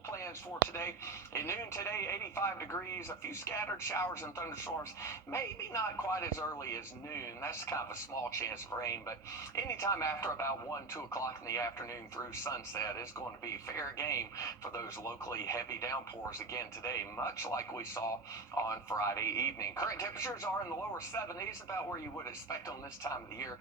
full plans for today. At noon today, 85 degrees, a few scattered showers and thunderstorms. Maybe not quite as early as noon. That's kind of a small chance of rain, but anytime after about 1, 2 o'clock in the afternoon through sunset is going to be fair game for those locally heavy downpours again today, much like we saw on Friday evening. Current temperatures are in the lower 70s, about where you would expect on this time of the year.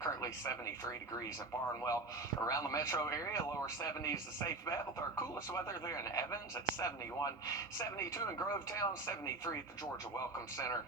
Currently 73 degrees in Barnwell. Around the metro area, lower 70s the safe bet, with our coolest weather there in Evans at 71, 72 in Grovetown, 73 at the Georgia Welcome Center.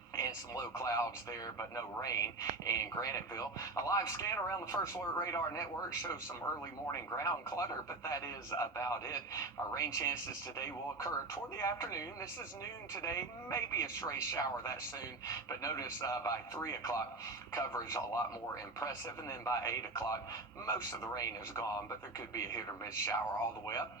And some low clouds there, but no rain in Graniteville. A live scan around the First Alert Radar Network shows some early morning ground clutter, but that is about it. Our rain chances today will occur toward the afternoon. This is noon today, maybe a stray shower that soon, but notice by 3 o'clock, coverage a lot more impressive, and then by 8 o'clock, most of the rain is gone, but there could be a hit or miss shower all the way up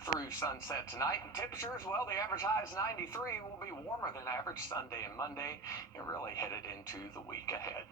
through sunset tonight. And temperatures, well, the average high is 93, will be warmer than average Sunday and Monday. You're really headed into the week ahead.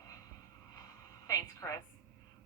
Thanks, Chris.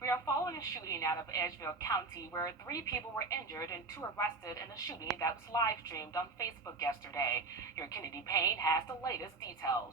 We are following a shooting out of Edgefield County where 3 people were injured and 2 arrested in a shooting that was live streamed on Facebook yesterday. Your Kennedy Payne has the latest details.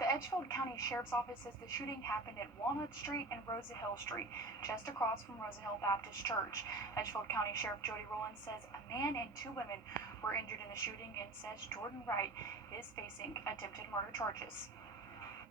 The Edgefield County Sheriff's Office says the shooting happened at Walnut Street and Rosa Hill Street, just across from Rosa Hill Baptist Church. Edgefield County Sheriff Jody Rowland says a man and 2 women were injured in the shooting and says Jordan Wright is facing attempted murder charges.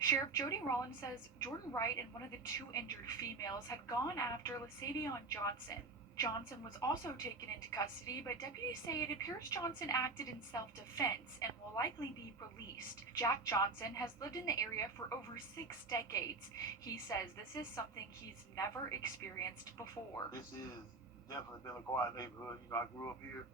Sheriff Jody Rowland says Jordan Wright and one of the 2 injured females had gone after Lasavion Johnson. Johnson was also taken into custody, but deputies say it appears Johnson acted in self-defense and will likely be released. Jack Johnson has lived in the area for over 6 decades. He says this is something he's never experienced before. This is definitely been a quiet neighborhood. I grew up here.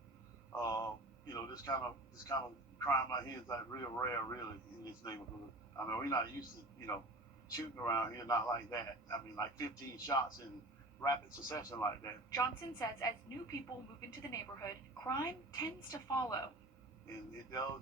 This kind of crime like here is like real rare, really, in this neighborhood. I mean, we're not used to, shooting around here, not like that. I mean, like 15 shots in rapid succession like that. Johnson says as new people move into the neighborhood, crime tends to follow. And it does,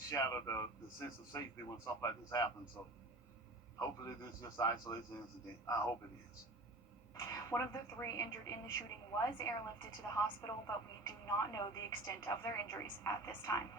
shatter the sense of safety when something like this happens. So hopefully this is just an isolated incident. I hope it is. One of the 3 injured in the shooting was airlifted to the hospital, but we do not know the extent of their injuries at this time.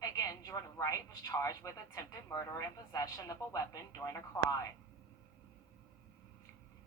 Again, Jordan Wright was charged with attempted murder and possession of a weapon during a crime.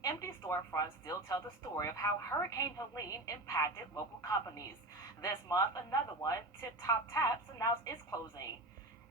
Empty storefronts still tell the story of how Hurricane Helene impacted local companies. This month, another one, Tip Top Taps, announced its closing.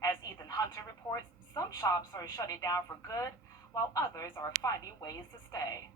As Ethan Hunter reports, some shops are shutting down for good, while others are finding ways to stay.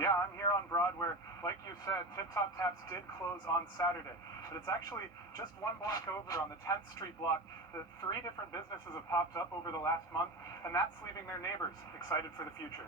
Yeah, I'm here on Broad where, like you said, Tip Top Taps did close on Saturday. But it's actually just 1 block over on the 10th Street block that 3 different businesses have popped up over the last month, and that's leaving their neighbors excited for the future.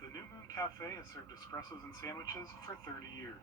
The New Moon Cafe has served espressos and sandwiches for 30 years.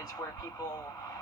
It's where people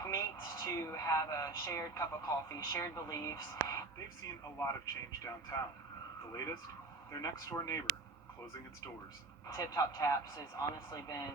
meet to have a shared cup of coffee, shared beliefs. They've seen a lot of change downtown. The latest, their next door neighbor closing its doors. Tip Top Taps has honestly been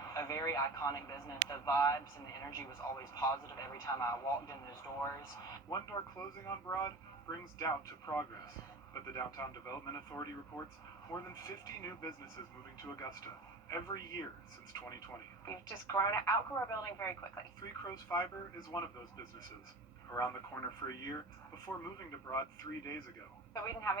a very iconic business. The vibes and the energy was always positive every time I walked in those doors. 1 door closing on Broad brings doubt to progress, but the Downtown Development Authority reports more than 50 new businesses moving to Augusta every year since 2020. We've just outgrew our building very quickly. 3 Crows Fiber is one of those businesses. Around the corner for a year before moving to Broad 3 days ago. So we didn't have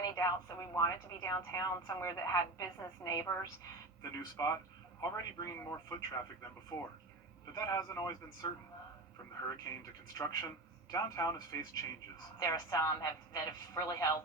any doubts that we wanted to be downtown, somewhere that had business neighbors. The new spot already bringing more foot traffic than before, but that hasn't always been certain. From the hurricane to construction, downtown has faced changes. There are some that have really held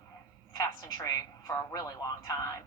fast and true for a really long time,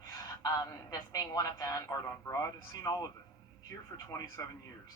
this being one of them. Art on Broad has seen all of it, here for 27 years.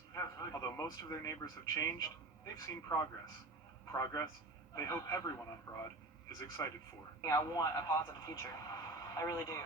Although most of their neighbors have changed, they've seen progress. Progress they hope everyone on Broad is excited for. I want a positive future. I really do.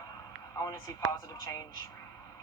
I want to see positive change,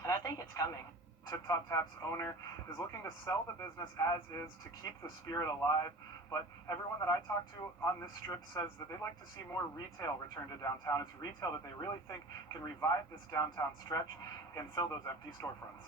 and I think it's coming. Tip Top Taps owner is looking to sell the business as is to keep the spirit alive, but everyone that I talk to on this strip says that they'd like to see more retail return to downtown. It's retail that they really think can revive this downtown stretch and fill those empty storefronts.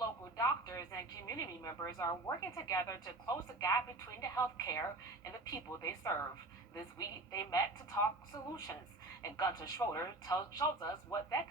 Local doctors and community members are working together to close the gap between the healthcare and the people they serve. This week, they met to talk solutions, and Gunter Schroeder shows us what that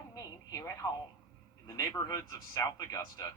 at home. In the neighborhoods of South Augusta,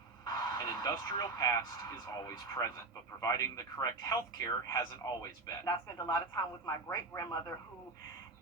an industrial past is always present, but providing the correct health care hasn't always been. I spent a lot of time with my great-grandmother who,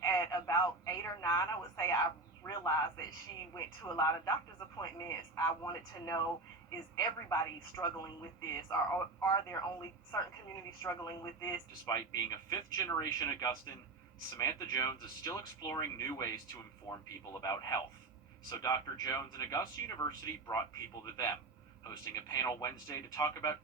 at about 8 or 9, I would say, I realized that she went to a lot of doctor's appointments. I wanted to know, is everybody struggling with this? Or are there only certain communities struggling with this? Despite being a fifth-generation Augustan, Samantha Jones is still exploring new ways to inform people about health. So Dr. Jones and Augusta University brought people to them, hosting a panel Wednesday to talk about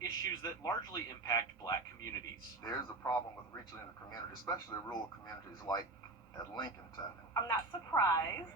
issues that largely impact Black communities. There's a problem with reaching in the community, especially rural communities like at Lincolnton. I'm not surprised,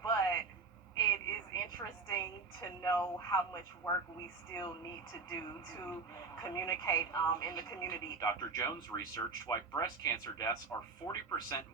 but it is interesting to know how much work we still need to do to communicate in the community. Dr. Jones researched why breast cancer deaths are 40%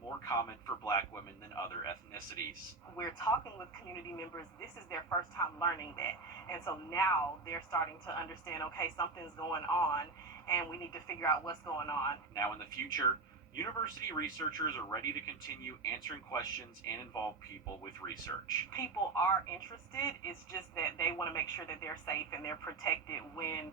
more common for Black women than other ethnicities. We're talking with community members. This is their first time learning that. And so now they're starting to understand, okay, something's going on and we need to figure out what's going on. Now in the future, university researchers are ready to continue answering questions and involve people with research. People are interested. It's just that they want to make sure that they're safe and they're protected when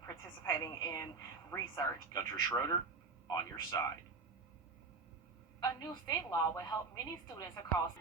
participating in research. Gunter Schroeder, on your side. A new state law will help many students across.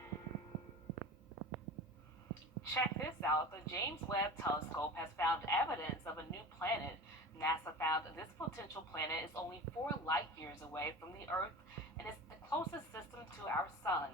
Check this out. The James Webb Telescope has found evidence of a new planet. NASA found that this potential planet is only 4 light years away from the Earth and is the closest system to our sun.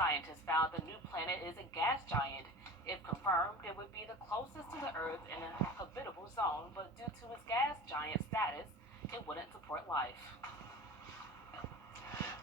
Scientists found the new planet is a gas giant. If confirmed, it would be the closest to the Earth in a habitable zone, but due to its gas giant status, it wouldn't support life.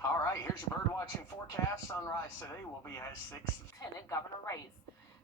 All right, here's your bird watching forecast. Sunrise today will be at 6. Lieutenant governor race.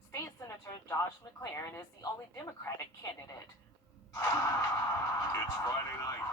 State Senator Josh McLaren is the only Democratic candidate. It's Friday night,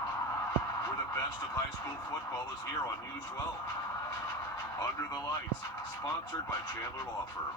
where the best of high school football is here on News 12. Under the Lights, sponsored by Chandler Law Firm.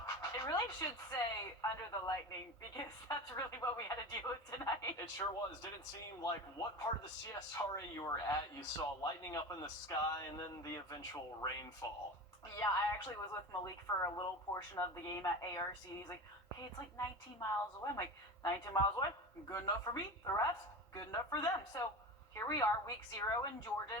It really should say Under the Lightning, because that's really what we had to deal with tonight. It sure was. Didn't seem like what part of the CSRA you were at. You saw lightning up in the sky and then the eventual rainfall. Yeah, I actually was with Malik for a little portion of the game at ARC. He's like, okay, it's like 19 miles away. I'm like, 19 miles away? Good enough for me. The refs, good enough for them. So here we are, week 0 in Georgia,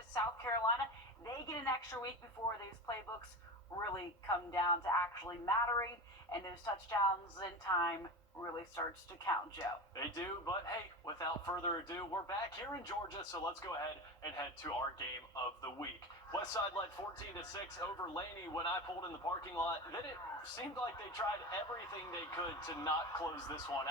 South Carolina. They get an extra week before these playbooks really come down to actually mattering, and those touchdowns in time really starts to count, Joe. They do, but hey, without further ado, we're back here in Georgia, so let's go ahead and head to our game of the week. Westside led 14-6 over Laney when I pulled in the parking lot. Then it seemed like they tried everything they could to not close this one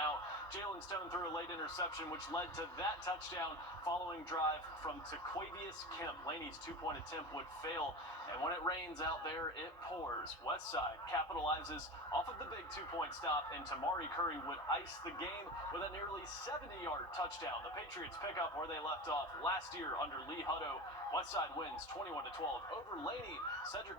out. Jalen Stone threw a late interception, which led to that touchdown following drive from Taquavius Kemp. Laney's 2-point attempt would fail, and when it rains out there, it pours. Westside capitalizes off of the big 2-point stop, and Tamari Curry would ice the game with a nearly 70-yard touchdown. The Patriots pick up where they left off last year under Lee Hutto. Westside wins 21-12 over Laney. Cedric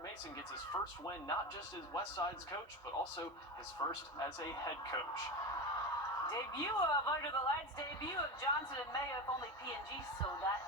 Mason gets his first win, not just as Westside's coach, but also his first as a head coach. Debut of Under the Lights, debut of Johnson and Mayo, if only P&G sold that.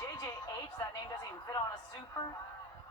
JJH, that name doesn't even fit on a super.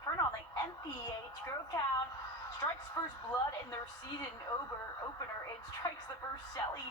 Turn on the MPH. Grovetown strikes first blood in their season opener and strikes the first Shelly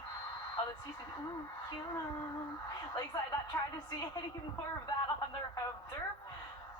of the season. Ooh, cute. Lakeside not trying to see any more of that on their home turf.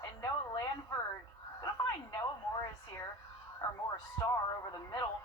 And Noah Lanford. Gonna find Noah Morris here, or Morris Star over the middle.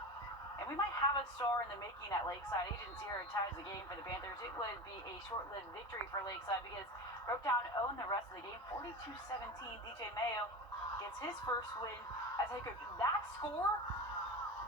And we might have a star in the making at Lakeside. Agent Sierra ties the game for the Panthers. It would be a short-lived victory for Lakeside because Grovetown owned the rest of the game. 42-17, DJ Mayo gets his first win as head coach. That score,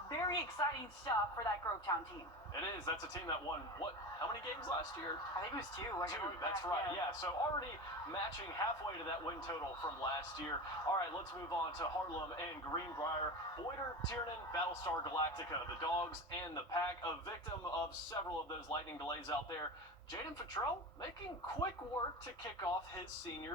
very exciting stuff for that Grovetown team. It is. That's a team that won, what, how many games last year? I think it was 2. 2, that's right. Yeah, so already matching halfway to that win total from last year. All right, let's move on to Harlem and Greenbrier. Boyder, Tiernan, Battlestar Galactica, the Dogs and the Pack, a victim of several of those lightning delays out there. Jaden Futrell making quick work to kick off his senior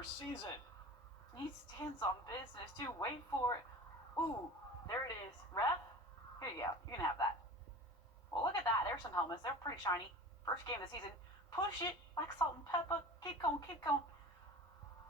season. He stands on business, too. Wait for it. Ooh, there it is. Ref, here you go. You can have that. Well, look at that. There's some helmets. They're pretty shiny. First game of the season. Push it like salt and pepper. Kick on, kick on.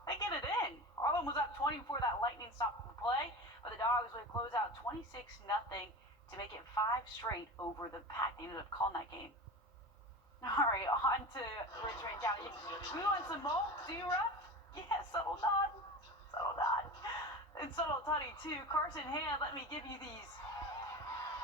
They get it in. Harlem was up 20 before that lightning stopped the play, but the Dogs would close out 20 26-0 to make it 5 straight over the Pack. They ended up calling that game. All right, on to Richmond County. We want some more, do you, Ref? Yeah, settle down. Settle down. And settle tutty, too. Carson Hand, let me give you these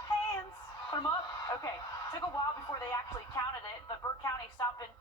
hands. Put them up. Okay. Took a while before they actually counted it, but Burke County stopping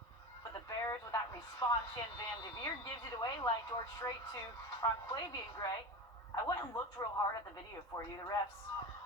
with the Bears with that response. Shan Van Devere gives it away like George Strait to Ronquavian Gray. I went and looked real hard at the video for you. The refs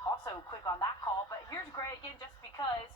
also quick on that call, but here's Gray again just because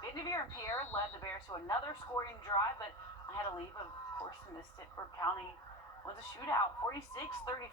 Van Devere and Pierre led the Bears to another scoring drive, but I had to leave, of course, missed it. Burke County wins a shootout, 46-35.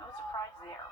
No surprise there.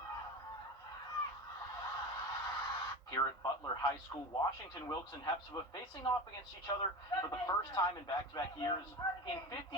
Here at Butler High School, Washington Wilkes and Hepzibah facing off against each other for the first time in back-to-back years in 56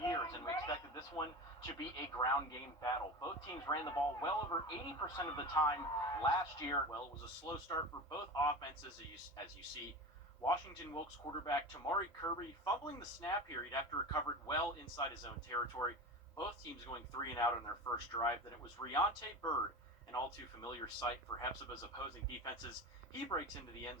years, and we expected this one to be a ground game battle. Both teams ran the ball well over 80% of the time last year. Well, it was a slow start for both offenses, as you see. Washington Wilkes quarterback Tamari Kirby fumbling the snap here. He'd after recovered well inside his own territory. Both teams going 3 and out on their first drive. Then it was Riante Bird, an all too familiar sight for Hepzibah's opposing defenses. He breaks into the end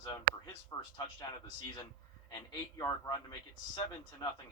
zone for his first touchdown of the season, an 8-yard run to make it 7-0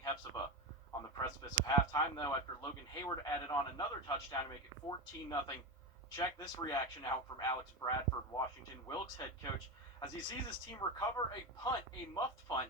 Hepzibah. On the precipice of halftime, though, after Logan Hayward added on another touchdown to make it 14-0. Check this reaction out from Alex Bradford, Washington Wilkes head coach, as he sees his team recover a punt, a muffed punt.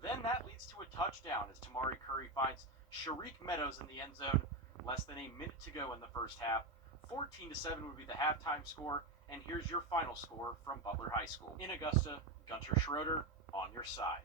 Then that leads to a touchdown as Tamari Curry finds Sharik Meadows in the end zone. Less than a minute to go in the first half. 14-7 would be the halftime score, and here's your final score from Butler High School. In Augusta, Gunter Schroeder on your side.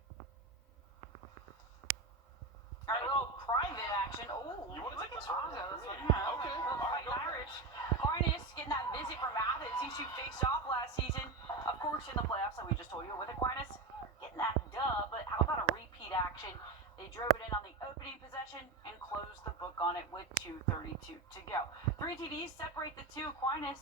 All right, little private action. Oh, you want to take this one? one? Yeah, okay. All right, Irish. Aquinas getting that visit from Athens. These two faced off last season. Of course, in the playoffs, like we just told you, with Aquinas getting that dub. But how about a repeat action? They drove it in on the opening possession and closed the book on it with 2:32 to go. 3 TDs separate the two. Aquinas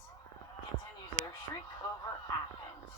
continues their streak over Athens.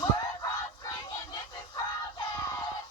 We're Cross Creek and this is Crowdcast.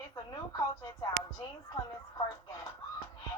It's a new coach in town, Gene Clemens' first game.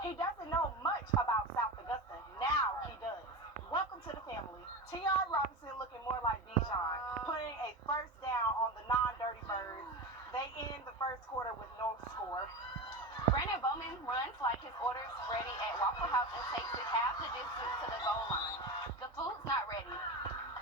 He doesn't know much about South Augusta. Now he does. Welcome to the family. T.R. Robinson looking more like Bijan, putting a first down on the non-dirty birds. They end the first quarter with no score. Brandon Bowman runs like his orders ready at Waffle House and takes it half the distance to the goal line. The food's not ready.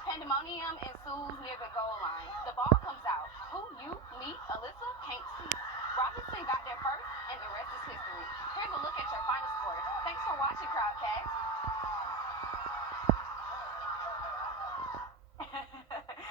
Pandemonium ensues near the goal line. The ball comes out. Who, you, me, Alyssa, can't see. Robinson got there first, and the rest is history. Here's a look at your final score. Thanks for watching, Crowdcast.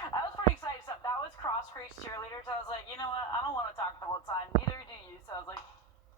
That was pretty exciting stuff. That was Cross Creek's cheerleaders. I was like, you know what? I don't want to talk the whole time. Neither do you. So I was like,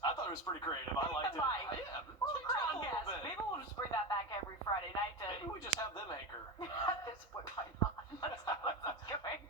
I thought it was pretty creative. I liked it. Yeah, well, Crowdcast. Maybe we'll just bring that back every Friday night. Maybe we just have them anchor. At this point, why not? Let's see what's going.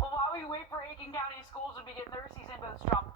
Well, while we wait for Aiken County schools to begin their season, both strong.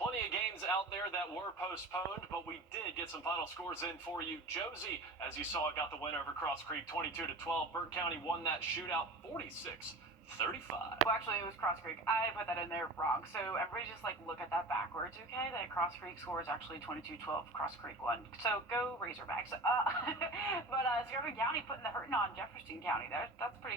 Plenty of games out there that were postponed, but we did get some final scores in for you. Josie, as you saw, got the win over Cross Creek 22-12. Burke County won that shootout 46-35. Well, actually, it was Cross Creek. I put that in there wrong. So everybody just, look at that backwards, okay? That Cross Creek score is actually 22-12. Cross Creek won. So go Razorbacks. But Skirvin County putting the hurting on Jefferson County. That's pretty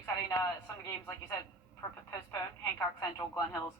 exciting. Some games, like you said, postponed. Hancock Central, Glen Hills,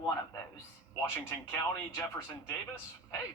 one of those. Washington County, Jefferson Davis. Hey,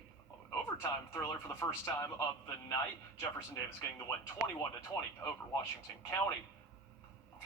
overtime thriller for the first time of the night. Jefferson Davis getting the win 21-20 over Washington County.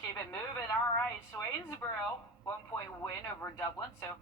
Keep it moving. All right, Swainsboro, 1-point win over Dublin, so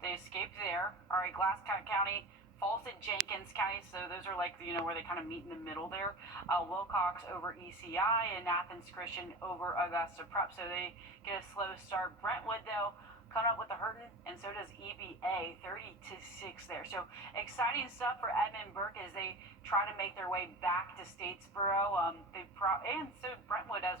they escaped there. All right, Glasscock County falls to Jenkins County, so those are where they kind of meet in the middle there. Wilcox over ECI and Athens Christian over Augusta Prep, so they get a slow start. Brentwood, though, coming up with the hurting, and so does EBA, 30-6 there. So exciting stuff for Edmund Burke as they try to make their way back to Statesboro. And so Brentwood as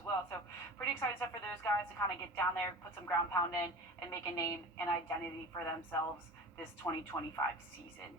well. So pretty exciting stuff for those guys to kind of get down there, put some ground pound in, and make a name and identity for themselves this 2025 season.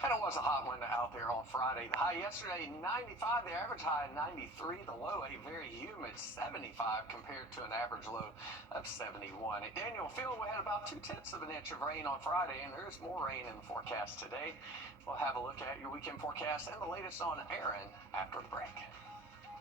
And it was was a hot one out there on Friday. The high yesterday, 95. The average high, 93. The low, a very humid 75 compared to an average low of 71. At Daniel Field, we had about 0.2 of an inch of rain on Friday, and there's more rain in the forecast today. We'll have a look at your weekend forecast and the latest on Aaron after the break.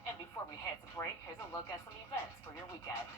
And before we head to break, here's a look at some events for your weekend.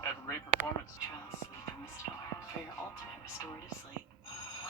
Have a great performance. Sleep and Restore for your ultimate restorative sleep.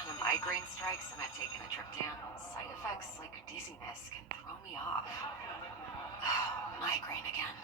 When a migraine strikes, I'm not taking a trip down. Side effects like dizziness can throw me off. Migraine again.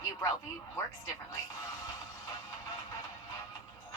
Wrdw works differently.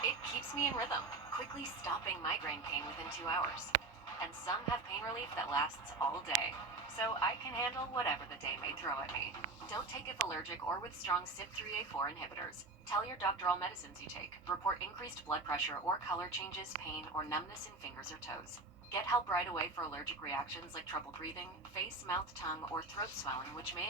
It keeps me in rhythm, quickly stopping migraine pain within 2 hours. And some have pain relief that lasts all day, so I can handle whatever the day may throw at me. Don't take if allergic or with strong CYP3A4 inhibitors. Tell your doctor all medicines you take. Report increased blood pressure or color changes, pain, or numbness in fingers or toes. Get help right away for allergic reactions like trouble breathing, face, mouth, tongue, or throat swelling, which may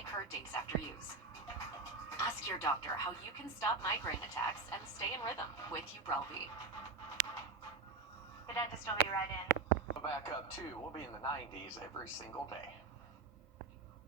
occur days after use. Ask your doctor how you can stop migraine attacks and stay in rhythm with Wrdw. The dentist will be right in. Go back up too. We'll be in the 90s every single day.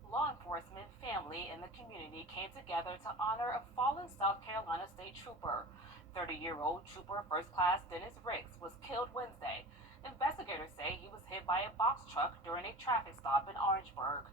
Law enforcement, family, and the community came together to honor a fallen South Carolina state trooper. 30-year-old Trooper First Class Dennis Ricks was killed Wednesday. Investigators say he was hit by a box truck during a traffic stop in Orangeburg.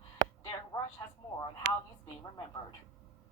Derek Rush has more on how he's being remembered.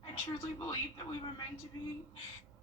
I truly believe that we were meant to be.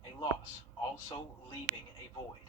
A loss, also leaving a void.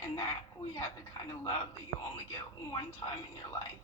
And that we have the kind of love that you only get one time in your life.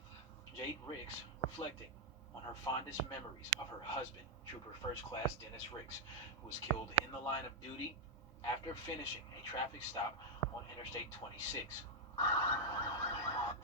Jade Ricks reflecting on her fondest memories of her husband, Trooper First Class Dennis Ricks, who was killed in the line of duty after finishing a traffic stop on Interstate 26.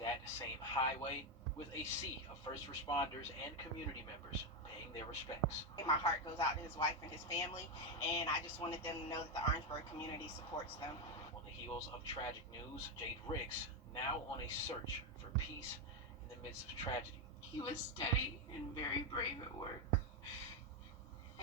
That same highway with a sea of first responders and community members paying their respects. My heart goes out to his wife and his family, and I just wanted them to know that the Orangeburg community supports them. On the heels of tragic news, Jade Ricks now on a search for peace in the midst of tragedy. He was steady and very brave at work,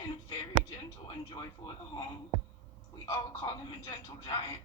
and very gentle and joyful at home. We all called him a gentle giant.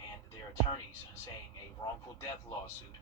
And their attorneys saying a wrongful death lawsuit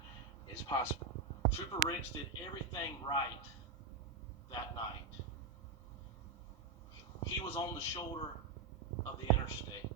is possible. Trooper Ricks did everything right that night. He was on the shoulder of the interstate.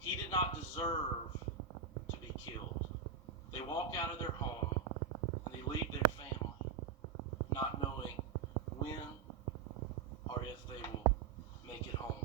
He did not deserve to be killed. They walk out of their home and they leave their family, not knowing when or if they will make it home.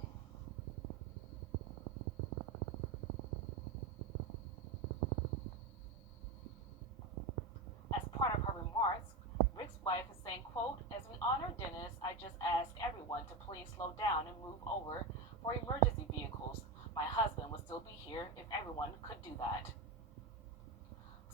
As part of her remarks, Rick's wife is saying, quote, "As we honor Dennis, I just ask everyone to please slow down and move over for emergency vehicles. My husband would still be here if everyone could do that."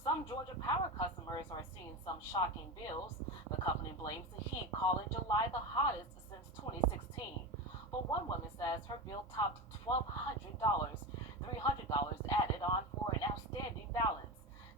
Some Georgia Power customers are seeing some shocking bills. The company blames the heat, calling July the hottest since 2016. But one woman says her bill topped $1,200, $300 added on for an outstanding balance.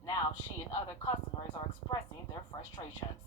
Now she and other customers are expressing their frustrations.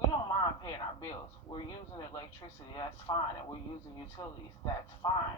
We don't mind paying our bills. We're using electricity, that's fine, and we're using utilities, that's fine.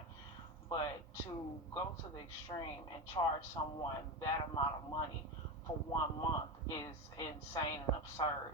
But to go to the extreme and charge someone that amount of money for 1 month is insane and absurd.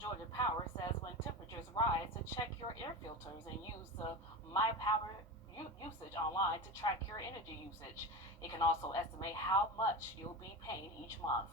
Georgia Power says when temperatures rise, to check your air filters and use the My Power usage online to track your energy usage. It can also estimate how much you'll be paying each month.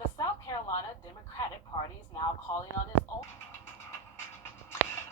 The South Carolina Democratic Party is now calling on its own.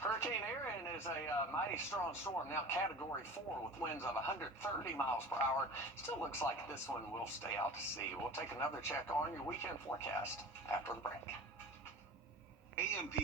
Hurricane Aaron is a mighty strong storm, now Category 4 with winds of 130 miles per hour. Still looks like this one will stay out to sea. We'll take another check on your weekend forecast after the break. AMP.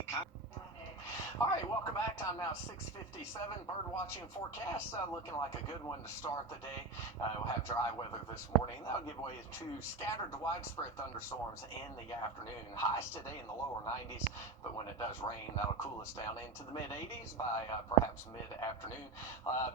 All right, welcome back. Time now 6:57. Bird watching forecast looking like a good one to start the day. We'll have dry weather this morning. That'll give way to scattered to widespread thunderstorms in the afternoon. Highs today in the lower 90s, but when it does rain, that'll cool us down into the mid-80s by perhaps mid-afternoon.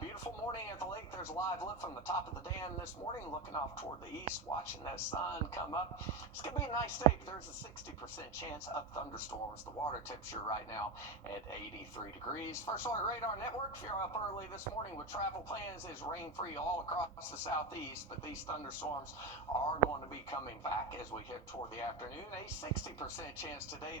Beautiful morning at the lake. There's a live look from the top of the dam this morning, looking off toward the east, watching that sun come up. It's going to be a nice day, but there's a 60% chance of thunderstorms. The water temperature right now at 83 degrees. First Alert Radar Network, if you're up early this morning with travel plans, is rain-free all across the southeast, but these thunderstorms are going to be coming back as we head toward the afternoon. A 60% chance today,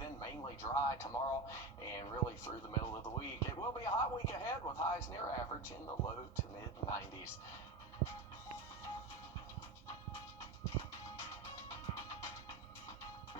then mainly dry tomorrow and really through the middle of the week. It will be a hot week ahead with highs near average in the low to mid 90s.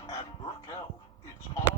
At Brookell, it's all